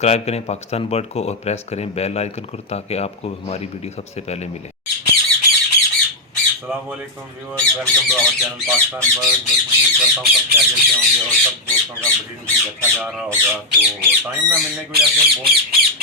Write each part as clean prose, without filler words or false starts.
Subscribe करें Pakistan bird को और प्रेस करें बेल आइकन को ताकि आपको हमारी वीडियो सबसे पहले मिले। अस्सलाम वालेकुम viewers, welcome to our channel Pakistan Bird. उम्मीद करता हूँ सब खैरियत से होंगे और सब दोस्तों का ब्रीडिंग भी अच्छा जा रहा होगा। तो टाइम ना मिलने की वजह से बहुत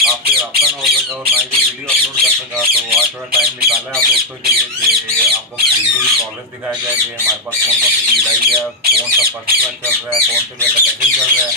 आपसे रब्ता ना हो सका और ना ही कोई वीडियो अपलोड कर सका। तो आज थोड़ा टाइम निकाला है आप दोस्तों के लिए कि आपको वीडियो की प्रोग्रेस दिखाया जाए कि हमारे पास कौन कौन सी ब्रीड आई है, कौन सा फर्स्ट क्लास चल रहा है, कौन से बेर का टेस्टिंग चल रहा है।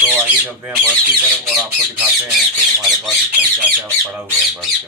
तो आइए चलते हैं बर्ड की तरफ और आपको दिखाते हैं कि हमारे पास इस टाइम क्या क्या पड़ा हुआ है बर्ड के।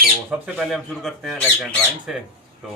तो सबसे पहले हम शुरू करते हैं अलेक्जेंड्राइन से। तो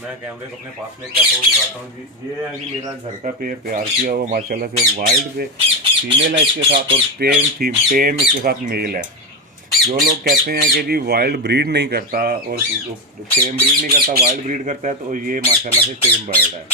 मैं कैमरे को अपने पास लेकर तो दिखाता हूँ जी। ये है जी मेरा घर का पेड़ तैयार किया हुआ माशाल्लाह से वाइल्ड पे फीमेल है इसके साथ और टेम इसके साथ मेल है। जो लोग कहते हैं कि जी वाइल्ड ब्रीड नहीं करता और टेम ब्रीड नहीं करता वाइल्ड ब्रीड करता है, तो ये माशाल्लाह से टेम बर्ड है।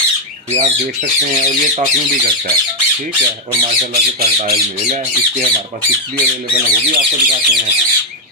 ये आप देख सकते हैं और ये टाकिंग भी करता है, ठीक है। और माशाल्लाह से फर्टाइल मेल है। इसके हमारे पास चिक्स भी अवेलेबल है, वो भी आपको दिखाते हैं।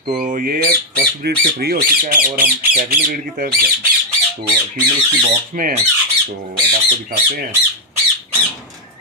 तो ये फर्स्ट ब्रीड से फ्री हो चुका है और हम सेकंड ब्रीड की तरफ तो फीमेल इसकी बॉक्स में है, तो अब आपको दिखाते हैं।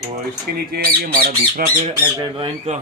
और इसके नीचे है ये हमारा दूसरा पेड़ अलेक्जेंड्राइन का।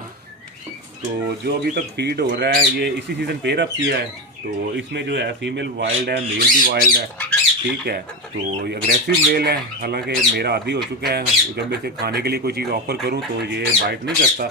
तो जो अभी तक फीड हो रहा है ये इसी सीज़न पेयर अप किया है। तो इसमें जो है फीमेल वाइल्ड है, मेल भी वाइल्ड है, ठीक है। तो ये अग्रेसिव मेल है, हालांकि मेरा आदी हो चुका है। जब मैं इसे खाने के लिए कोई चीज़ ऑफर करूं तो ये बाइट नहीं करता,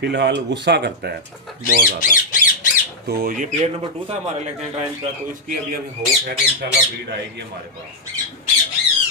फिलहाल गुस्सा करता है बहुत ज़्यादा। तो ये पेयर नंबर 2 था हमारे अलेक्जेंड्राइन का। तो इसकी अभी होप है कि इंशाल्लाह ब्रीड आएगी हमारे पास।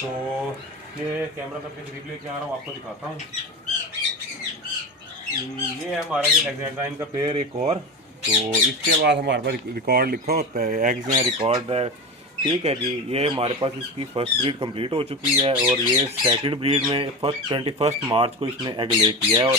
तो ये कैमरा मैं अपने करीब लेके आ रहा हूँ, आपको दिखाता हूँ। ये है हमारा ये अलेक्जेंड्राइन का पेयर एक और। तो इसके बाद हमारे पास रिकॉर्ड लिखा होता है, एग्स में रिकॉर्ड है, ठीक है जी। ये हमारे पास इसकी फर्स्ट ब्रीड कंप्लीट हो चुकी है और ये सेकंड ब्रीड में 21 मार्च को इसने एग ले किया है और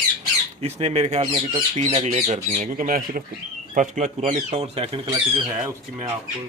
इसने मेरे ख्याल में अभी तक 3 एग ले कर दिए हैं, क्योंकि मैं सिर्फ फर्स्ट क्लच पूरा लिखता हूँ और सेकंड क्लच जो है उसकी मैं आपको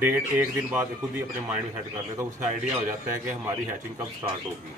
डेट एक दिन बाद खुद ही अपने माइंड में सेट कर लेता हूँ। उससे आइडिया हो जाता है कि हमारी हैचिंग कब स्टार्ट होगी।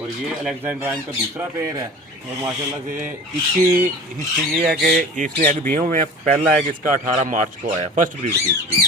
और ये अलेक्जेंड्राइन का दूसरा पेयर है और माशाल्लाह से इसकी हिस्ट्री ये है कि इसने एग दिए हुए हैं। पहला एग इसका 18 मार्च को आया, फर्स्ट ब्रीड थी इसकी,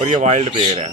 और ये वाइल्ड पेयर है।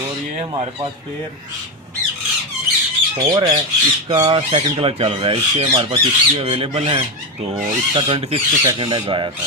और ये हमारे पास पेयर 4 है, इसका सेकंड कलर चल रहा है। इसके हमारे पास चिक्स भी अवेलेबल हैं। तो इसका 26 के सेकंड एग आया था।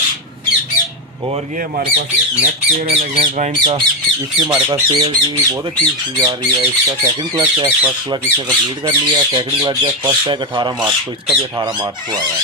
और ये हमारे पास नेक्स्ट पेयर है अलेक्जेंड्राइन का। इसकी हमारे पास पेयर की बहुत अच्छी चीज़ आ रही है। इसका सेकंड क्लच है, फर्स्ट क्लच इसने कंप्लीट कर लिया है, सेकंड क्लच है, फर्स्ट है 18 मार्च को, इसका भी 18 मार्च को आया है।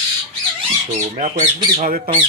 तो मैं आपको एग्स भी दिखा देता हूँ।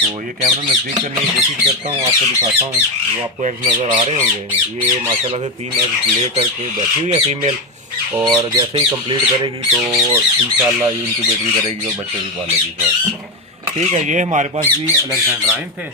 तो ये कैमरा नज़दीक करने की कोशिश करता हूँ, आपको दिखाता हूँ। वो आपको एग्स नज़र आ रहे होंगे। ये माशाल्लाह से 3 एग्स ले करके बैठी हुई है फीमेल, और जैसे ही कंप्लीट करेगी तो इंशाल्लाह ये इंक्यूबेट करेगी और बच्चे भी पालेगी सब, ठीक है। ये हमारे पास भी अलेक्जेंड्राइन थे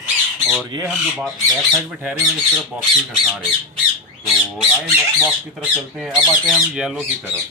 और ये हम जो बैक साइड में ठहरे हुए इस तरफ बॉक्सिंग हटा रहे। तो आए नेक्स्ट बॉक्स की तरफ चलते हैं। अब आते हैं हम येलो की तरफ,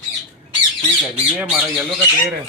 ठीक है जी। ये हमारा येलो का पेयर है,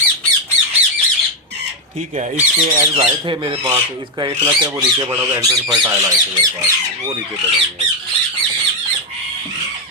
ठीक है। इसके एग्स आए थे मेरे पास। इसका एक क्लच है वो नीचे पड़ा हुआ, एग्स फर्टाइल आए थे मेरे पास, वो नीचे पड़े हुए हैं।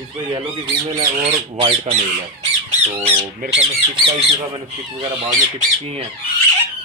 इसमें येलो की फीमेल है और वाइट का मेल है। तो मेरे ख्याल में स्टिक का इशू था, मैंने स्टिक वगैरह बाद में फिक्स की हैं।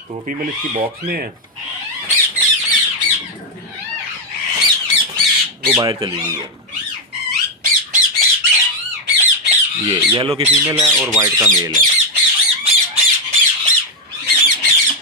तो फीमेल इसकी बॉक्स में है, वो बाहर चली गई है। ये येलो की फीमेल है और वाइट का मेल है।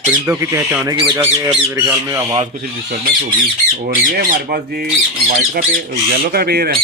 परिंदों की चहचहाने की वजह से अभी मेरे ख्याल में आवाज़ कुछ डिस्टर्बेंस होगी। और ये हमारे पास जी वाइट का पेयर, येलो का पेयर है,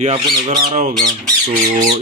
ये आपको नज़र आ रहा होगा। तो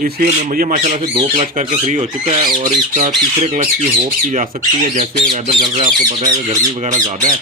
इसलिए मुझे माशाल्लाह से 2 क्लच करके फ्री हो चुका है और इसका तीसरे क्लच की होप की जा सकती है। जैसे वेदर चल रहा है, आपको पता है कि गर्मी वगैरह ज़्यादा है,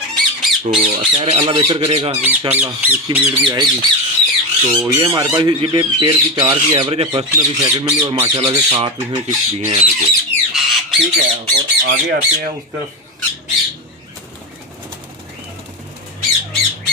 तो खैर अल्लाह बेहतर करेगा, इंशाल्लाह इसकी ब्रीड भी आएगी। तो ये हमारे पास ये पेयर की 4 की एवरेज है, फर्स्ट में भी सेकंड में भी, और माशाल्लाह से 7 इसमें 6 दिए हैं मुझे, ठीक है। और आगे आते हैं उस तरफ।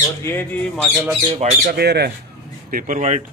और ये जी माशाल्लाह से वाइट का पेयर है, paper white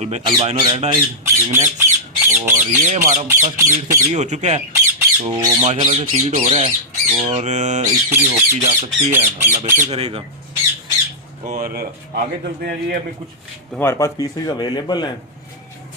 albino red eyes ringneck. और ये हमारा फर्स्ट ब्रीड से फ्री हो चुका है। तो माशाल्लाह से फीड हो रहा है और इसकी भी होप की जा सकती है, अल्लाह बेहतर करेगा। और आगे चलते हैं जी। अभी कुछ हमारे पास पीसेज अवेलेबल हैं।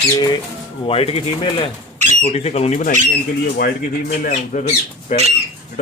ये वाइट की फीमेल है, छोटी सी कॉलोनी बनाई है इनके लिए। वाइट की फीमेल है, उधर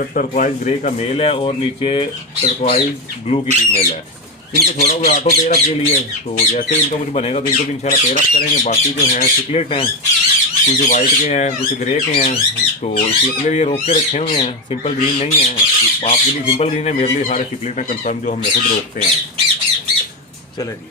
टर्कवाइज ग्रे का मेल है और नीचे टर्कवाइज ब्लू की फीमेल है। इनको छोड़ा हुआ ऑटो पेयर अप के लिए। तो जैसे इनका कुछ बनेगा तो इनको भी इंशाल्लाह पेयर अप करेंगे। बाकी जो हैं चिकलेट हैं, कुछ वाइट के हैं, कुछ ग्रे के हैं, तो इसके लिए रोक के रखे हुए हैं। सिंपल ग्रीन नहीं है, आपके लिए सिंपल ग्रीन है, मेरे लिए सारे चिकलेट हैं कंफर्म, जो हमने खुद रोकते हैं। चले जी।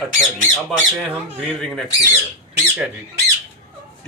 अच्छा जी, अब आते हैं हम ग्रीन रिंग नेक की तरफ। ठीक है जी,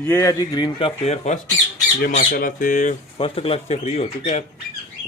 ये है जी ग्रीन का पेयर फर्स्ट। ये माशाल्लाह से फर्स्ट क्लच से फ्री हो चुका है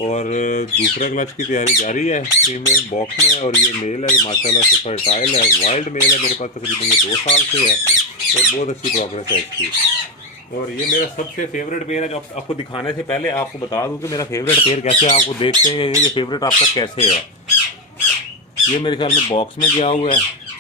और दूसरा क्लच की तैयारी जारी है। फीमेल बॉक्स में है और ये मेल है, माशाल्लाह से फर्टाइल है, वाइल्ड मेल है, मेरे पास तकरीबन ये 2 साल से है और बहुत अच्छी प्रोग्रेस है इसकी। और ये मेरा सबसे फेवरेट पेयर है। जो आपको दिखाने से पहले आपको बता दूं कि मेरा फेवरेट पेयर कैसे है। आपको देखते हैं ये फेवरेट आपका कैसे है। ये मेरे ख्याल में बॉक्स में गया हुआ है,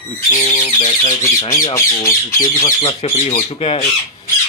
इसको बैक साइड से दिखाएंगे आपको। इसके भी फर्स्ट क्लास से फ्री हो चुका है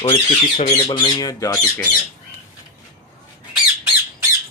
और इसके पिक्स अवेलेबल नहीं है, जा चुके हैं।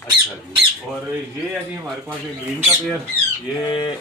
अच्छा जी, और ये है जी हमारे पास एक ग्रीन का पेयर, ये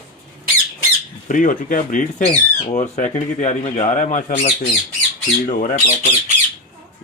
फ्री हो चुका है ब्रीड से और सेकंड की तैयारी में जा रहा है माशाल्लाह से। फीड हो रहा है प्रॉपर,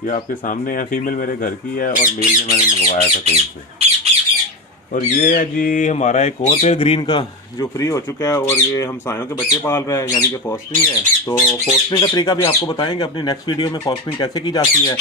ये आपके सामने है। फीमेल मेरे घर की है और मेल में मैंने मंगवाया था कहीं से। और ये है जी हमारा एक और पेयर ग्रीन का जो फ्री हो चुका है और ये हम सायों के बच्चे पाल रहे हैं, यानी कि फॉस्टरिंग है। तो फॉस्टरिंग का तरीका भी आपको बताएंगे अपनी नेक्स्ट वीडियो में, फॉस्टरिंग कैसे की जाती है।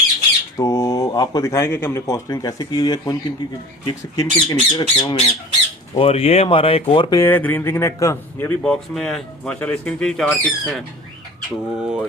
तो आपको दिखाएंगे कि हमने फॉस्टरिंग कैसे की हुई है, किन किन के नीचे रखे हुए हैं। और ये हमारा एक और पेयर है ग्रीन रिंग नेक का, ये भी बॉक्स में है माशाल्लाह। इसके नीचे 4 चिक्स हैं। तो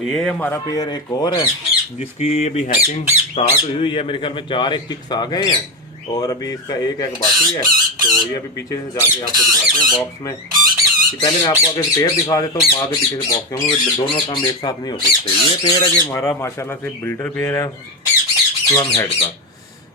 ये हमारा पेयर एक और है जिसकी अभी हैचिंग स्टार्ट हुई है। मेरे ख्याल में 4 एक चिक्स आ गए हैं और अभी इसका एक बाकी है। तो ये अभी पीछे से जाके आपको दिखाते हैं बॉक्स में। कि पहले मैं आपको आगे से पेयर दिखा देता हूँ, आगे पीछे से बॉक्स में, दोनों काम एक साथ नहीं हो सकते। ये पेयर है जो हमारा माशाल्लाह से ब्रीडर पेयर है प्लम हेड का।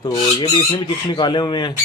तो ये भी इसमें भी चिक्स निकाले हुए हैं।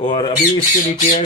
और अभी इसके नीचे है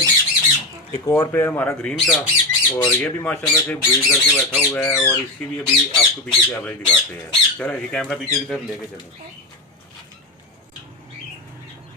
एक और पेयर हमारा ग्रीन का और ये भी माशाल्लाह से ब्रीड करके बैठा हुआ है और इसकी भी अभी आपको पीछे से एवरेज दिखाते हैं। चलो ये कैमरा पीछे की तरफ लेके चलो।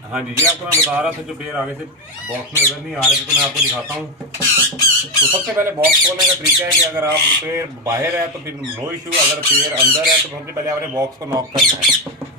हाँ जी, ये आपको मैं बता रहा था जो पेयर आगे से बॉक्स में नजर नहीं आ रहे थे, तो मैं आपको दिखाता हूँ। तो सबसे पहले बॉक्स खोलने का तरीका है कि अगर आप पेयर बाहर है तो फिर नो इशू, अगर पेयर अंदर है तो सबसे पहले आपने बॉक्स को नॉक करना है।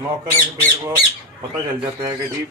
नॉक करने से पेयर को पता चल जाता है कि जी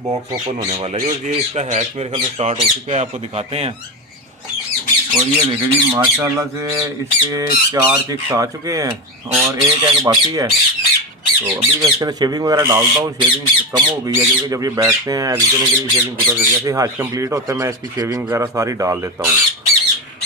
बॉक्स ओपन होने वाला है। और ये इसका हैच मेरे ख्याल में स्टार्ट हो चुका है, आपको दिखाते हैं। और ये देखिए जी माशाल्लाह से इसके 4 चिक्स आ चुके हैं और एक बाकी है। तो अभी मैं इसके अंदर शेविंग वगैरह डालता हूँ। शेविंग कम हो गई है क्योंकि जब ये बैठते हैं ऐसे करने के लिए शेविंग पूरा देती है। जैसे हाथ कंप्लीट होता है मैं इसकी शेविंग वगैरह सारी डाल देता हूँ।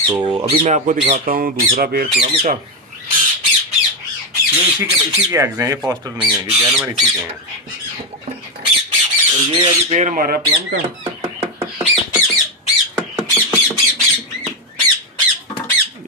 तो अभी मैं आपको दिखाता हूँ दूसरा पेयर प्लम का। ये इसी के एग्स हैं, ये फॉस्टर नहीं है, ये जेनवन इसी के हैं। और ये अभी पेयर हमारा प्लम का।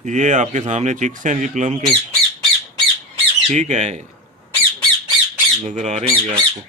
ये आपके सामने चिक्स हैं जी प्लम के। ठीक है, नजर आ रहे होंगे आपको।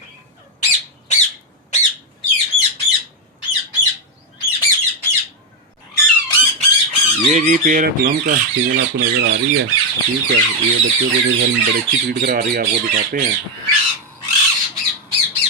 ये जी पेयर है प्लम का, फीमेल आपको नजर आ रही है। ठीक है, ये बच्चों को मेरे घर में बड़ी अच्छी फीड करा रही है, आपको दिखाते हैं।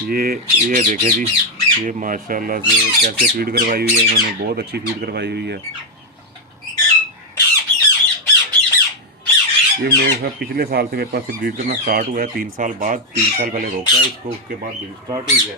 ये देखें जी, ये माशाल्लाह से कैसे फीड करवाई हुई है इन्होंने, बहुत अच्छी फीड करवाई हुई है। ये मेरे साथ पिछले साल से मेरे पास ब्रीड करना स्टार्ट हुआ है, 3 साल बाद। 3 साल पहले रोका है इसको, उसके बाद ब्रीड स्टार्ट हुई है।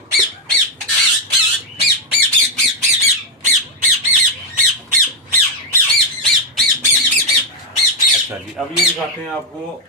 अच्छा जी, अब ये दिखाते हैं आपको,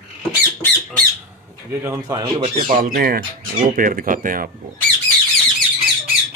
ये जो हम सायों के बच्चे पालते हैं वो पेयर दिखाते हैं आपको।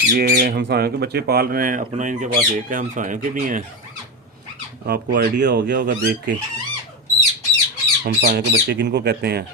ये हम सायों के बच्चे पाल रहे हैं अपना, इनके पास एक है, हम सायों के भी हैं। आपको आइडिया हो गया होगा देख के हम सायों के बच्चे किनको कहते हैं।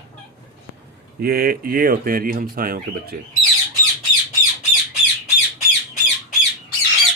ये होते हैं जी हम सायों के बच्चे।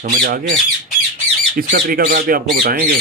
समझ आ गया? इसका तरीकाकार भी आपको बताएंगे।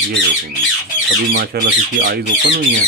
ये देखेंगे अभी माशाल्लाह से इसकी आईज ओपन हुई हैं।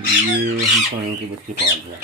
ये हम सायों के बच्चे पाल रहे हैं।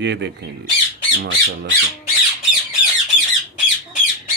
ये देखेंगे माशाल्लाह से,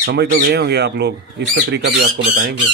समझ तो गए होंगे आप लोग। इसका तरीका भी आपको बताएंगे।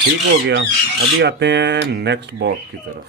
ठीक हो गया, अभी आते हैं नेक्स्ट बॉक्स की तरफ।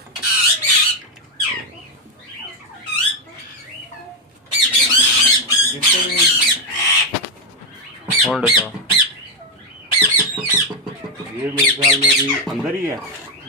ये मेरे ख्याल में अभी अंदर ही है।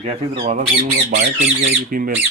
जैसे ही दरवाज़ा खोलूँगा बाहर चली जाएगी फीमेल।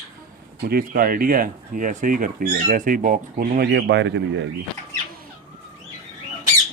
मुझे इसका आइडिया है, ये ऐसे ही करती है। जैसे ही बॉक्स खोलूँगा ये बाहर चली जाएगी।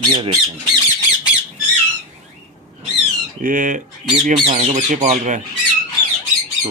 ये देखें, ये भी हम खाने के बच्चे पाल रहे हैं, तो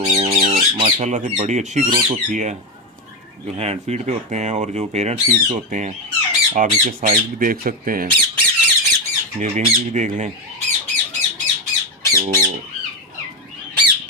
माशाल्लाह से बड़ी अच्छी ग्रोथ होती है जो हैंड फीड पे होते हैं और जो पेरेंट्स फीड पे होते हैं। आप इसके साइज़ भी देख सकते हैं, ये विंग भी देख लें। तो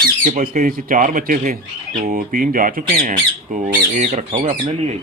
इसके पास, इसके नीचे 4 बच्चे थे तो 3 जा चुके हैं, तो एक रखा हुआ है अपने लिए।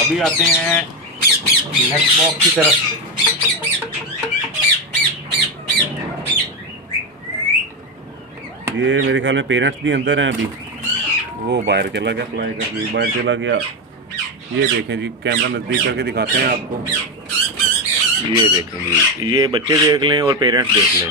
अभी आते हैं नेक्स्ट बॉक्स की तरफ। ये मेरे ख्याल में पेरेंट्स भी अंदर हैं, अभी वो बाहर चला गया, फ्लाई करके बाहर चला गया। ये देखें जी, कैमरा नज़दीक करके दिखाते हैं आपको। ये देखें जी, ये बच्चे देख लें और पेरेंट्स देख लें।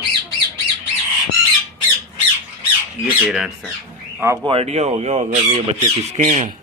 ये पेरेंट्स हैं, आपको आइडिया हो गया होगा कि ये बच्चे किसके हैं।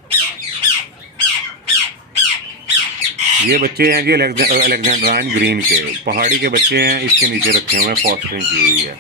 ये बच्चे हैं जी अलेक्जेंड्राइन ग्रीन के, पहाड़ी के बच्चे हैं। इसके नीचे रखे हुए हैं, फॉस्टरिंग की हुई है।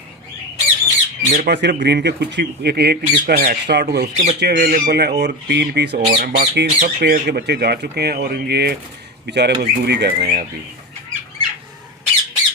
मेरे पास सिर्फ ग्रीन के कुछ ही एक जिसका हैच स्टार्ट हुआ है उसके बच्चे अवेलेबल हैं और 3 पीस और हैं। बाकी सब पेयर के बच्चे जा चुके हैं और ये बेचारे मजदूरी कर रहे हैं अभी।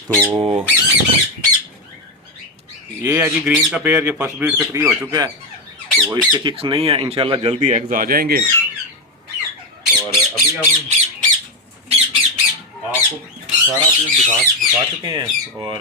तो ये है जी ग्रीन का पेयर, ये फर्स्ट ब्रीड से फ्री हो चुका है, तो इसके चिक्स नहीं है। इंशाल्लाह जल्दी एग्स आ जाएंगे। और अभी हम आपको सारा अपने दिखा चुके हैं। और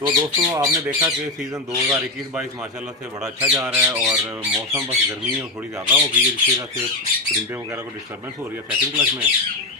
तो दोस्तों, आपने देखा कि सीज़न 2021-22 माशाल्लाह से बड़ा अच्छा जा रहा है। और मौसम बस गर्मी थोड़ी ज़्यादा हो गई है, जिसकी वजह से परिंदे वगैरह को डिस्टर्बेंस हो रही है सेकंड क्लास में।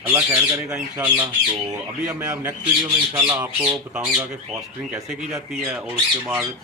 अल्लाह खैर करेगा इंशाल्लाह। तो अभी अब मैं अब नेक्स्ट वीडियो में इंशाल्लाह आपको बताऊंगा कि फॉस्टरिंग कैसे की जाती है, और उसके बाद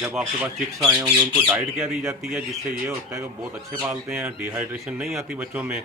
जब आपके पास चिक्स आए होंगे उनको डाइट क्या दी जाती है, जिससे ये होता है कि बहुत अच्छे पालते हैं, डिहाइड्रेशन नहीं आती बच्चों में।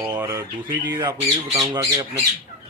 और दूसरी चीज़ आपको ये भी बताऊँगा कि अपने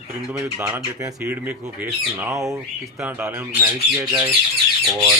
परिंदों में जो दाना देते हैं सीड मिक्स, वो वेस्ट ना हो, किस तरह डालें, उनको मैनेज किया जाए। और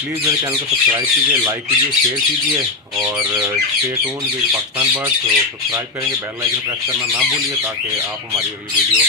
प्लीज़ मेरे चैनल को सब्सक्राइब कीजिए, लाइक कीजिए, शेयर कीजिए और stay tuned with Pakistan bird. तो सब्सक्राइब करेंगे, बेल आइकन प्रेस करना ना भूलिए ताकि आप हमारी अगली वीडियो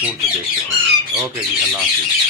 पूर्ण से देख सकेंगे। ओके जी, अल्लाह हाफिज़।